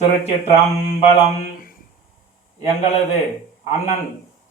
திருச்சிற்றம்பலம். எங்களது அண்ணன்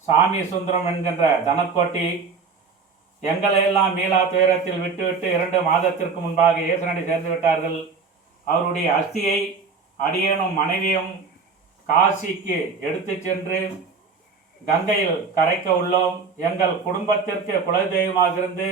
சாமி சுந்தரம் என்கின்ற தனக்கோட்டி எங்களையெல்லாம் மீளா துயரத்தில் விட்டுவிட்டு 2 மாதத்திற்கு முன்பாக இயேசுனடி சேர்ந்து விட்டார்கள். அவருடைய அஸ்தியை அடியேனும் மனைவியும் காசிக்கு எடுத்து சென்று கங்கையில் கரைக்க உள்ளோம். எங்கள் குடும்பத்திற்கு குலதெய்வமாக இருந்து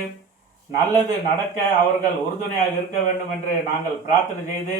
நல்லது நடக்க அவர்கள் உறுதுணையாக இருக்க வேண்டும் என்று நாங்கள் பிரார்த்தனை செய்து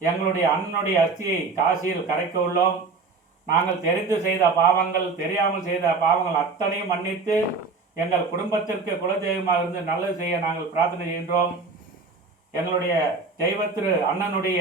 எங்களுடைய அண்ணனுடைய அஸ்தியை காசியில் கரைக்க உள்ளோம். நாங்கள் தெரிந்து செய்த பாவங்கள், தெரியாமல் செய்த பாவங்கள் அத்தனையும் மன்னித்து எங்கள் குடும்பத்திற்கு குலதெய்வமாக இருந்து நல்லது செய்ய நாங்கள் பிரார்த்தனை செய்கின்றோம். எங்களுடைய தெய்வத்திரு அண்ணனுடைய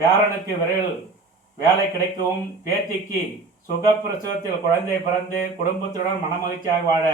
பேரனுக்கு விரைவில் வேலை கிடைக்கவும், பேத்திக்கு சுகப்பிரசவத்தில் குழந்தை பிறந்து குடும்பத்துடன் மனமகிழ்ச்சியாக வாழ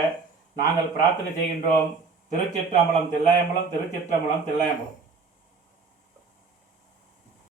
நாங்கள் பிரார்த்தனை செய்கின்றோம். திருச்சிற்றம்பலம் தில்லையம்பலம், திருச்சிற்றம்பலம் தில்லையம்பலம்.